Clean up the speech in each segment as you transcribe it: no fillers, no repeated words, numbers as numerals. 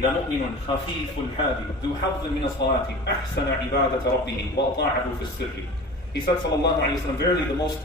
لمؤمن خفيف الحال ذو حظ من الصلاة أحسن عبادة ربه وأطاعه في السر. He said, sallallahu alayhi wa sallam, verily the most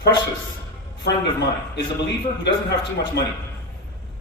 precious friend of mine is a believer who doesn't have too much money,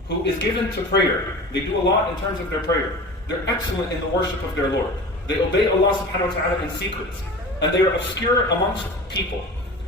who is given to prayer. They do a lot in terms of their prayer. They're excellent in the worship of their Lord. They obey Allah subhanahu wa ta'ala in secret. And they are obscure amongst people.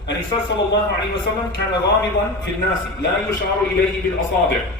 And he says, sallallahu alayhi wa sallam, كَانَ غَامِضًا فِي النَّاسِ لَا يُشْعَرُ إِلَيْهِ بِالْأَصَابِعِ.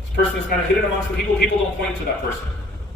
This person is kind of hidden amongst the people. People don't point to that person.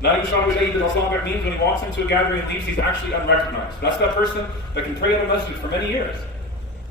لَا يُشْعَرُ إِلَيْهِ بِالْأَصَابِعِ means when he walks into a gathering and leaves, he's actually unrecognized. That's that person that can pray at a masjid for many years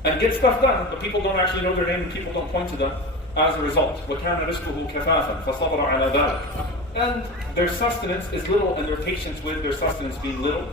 and get stuff done, but people don't actually know their name and people don't point to them as a result. وَكَانَ رِزْقُهُ كَفَافًا فَصَبَرَ عَلَى ذَلِكَ. And their sustenance is little, and their patience with their sustenance being little.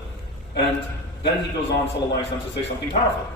And then he goes on, sallallahu alayhi wa sallam, to say something powerful.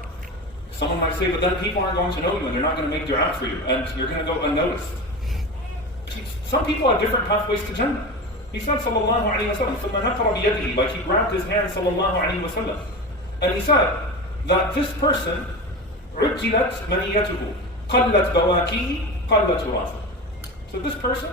Someone might say, but then people aren't going to know you and they're not going to make dua for you and you're going to go unnoticed. Some people have different pathways to Jannah. He said, sallallahu alayhi wa sallam, ثُمَّ نَقَرَ بِيَدِهِ, like he grabbed his hand, sallallahu alayhi wa sallam. And he said that this person, عُجِّلَتْ مَنِيَّتُهُ قَلَّتْ بَوَاكِيهِ قَلَّتْ وَرَاثُهُ. So this person,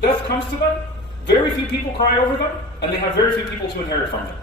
death comes to them, very few people cry over them, and they have very few people to inherit from them.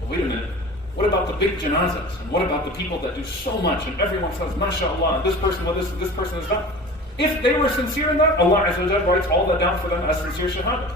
But wait a minute, what about the big janazas? And what about the people that do so much, and everyone says, MashaAllah, and this person, what this person is done? If they were sincere in that, Allah Azza wa Jalla writes all that down for them as sincere shahada.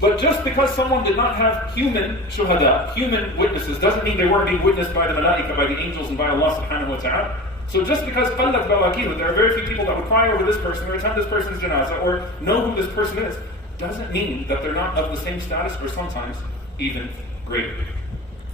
But just because someone did not have human shuhada, human witnesses, doesn't mean they weren't being witnessed by the malaika, by the angels, and by Allah subhanahu wa ta'ala. So just because qallat bawakihu, there are very few people that would cry over this person, or attend this person's janazah, or know who this person is, doesn't mean that they're not of the same status, or sometimes even greater.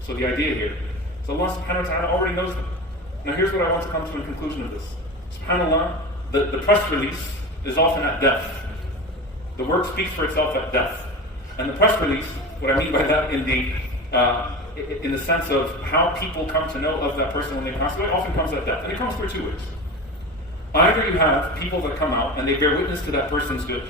So the idea here is Allah subhanahu wa ta'ala already knows them. Now here's what I want to come to in conclusion of this. SubhanAllah, the press release is often at death. The work speaks for itself at death. And the press release, what I mean by that in the sense of how people come to know of that person when they pass away, often comes at death. And it comes through two ways. Either you have people that come out and they bear witness to that person's good.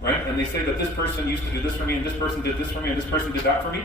Right? And they say that this person used to do this for me, and this person did this for me, and this person did that for me.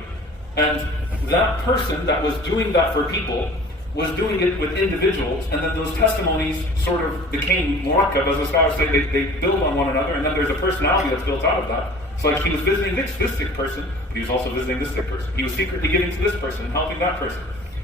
And that person that was doing that for people was doing it with individuals, and then those testimonies sort of became murakkab, as the scholars say, they build on one another, and then there's a personality that's built out of that. So like he was visiting this sick person, but he was also visiting this sick person. He was secretly giving to this person and helping that person.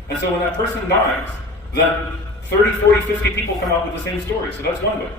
And so when that person dies, then 30, 40, 50 people come out with the same story. So that's one way.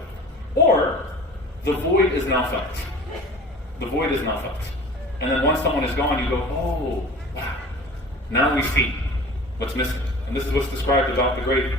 Or the void is now felt. The void is now felt. And then once someone is gone, you go, oh, wow. Now we see what's missing. And this is what's described about the great